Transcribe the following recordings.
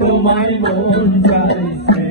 তোমায় মন চাইছে,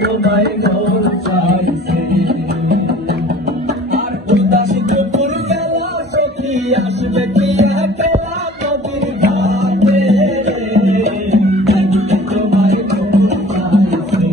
তোমায় মন চাইছে। আর উদাস দুপুর বেলা সখী আসবে কি একলা নদীর ঘাটে, তোমায় মন চাইছে,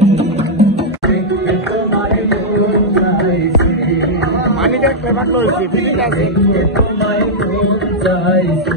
তোমায় মন চাইছে। মানিকা পেপার করেছি ঠিক আছে, তোমায় মন চাইছে।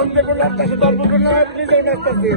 অন্ধে করলে একটা সে দল বলবেন না নিজের কাছে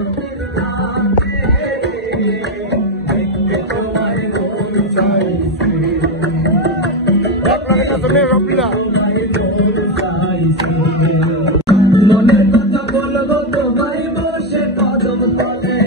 মনের কথা বলবো তোমায় বসে কদম তলে,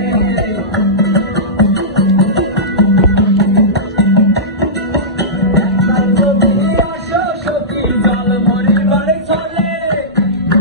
আসো সখী জল মরির বাড়ি চলে।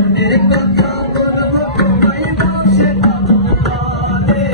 মনের কথা বলবো তোমায় বসে কদম তলে,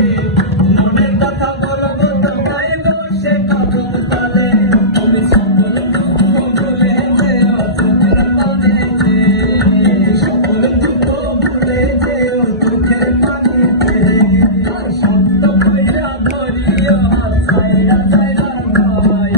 মনের কথা বলবো তোমায় বসে কদম তলে। তুমি সকল দুঃখ ভুলে যেও চোখের পানিতে, সকল দুঃখ ভুলে যেও চোখের পানিতে। আর শব্দ কইরা ধরিও হাত ছাইরা ছাইরা নয়,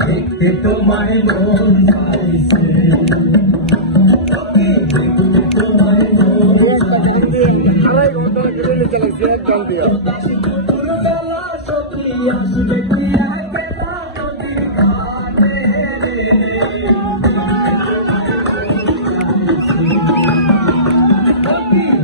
দেখতে তোমায় মন চাইছে, তোমায় মন চাইছে। খেলাই ঘন্টা গেলে চালাইছে একদম দিয়ে দুপুরবেলা সখী আসবে কি একলা নদীর ঘাটে,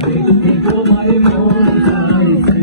দেখতে তোমায় মন চাইছে।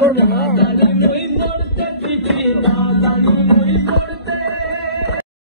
করবো না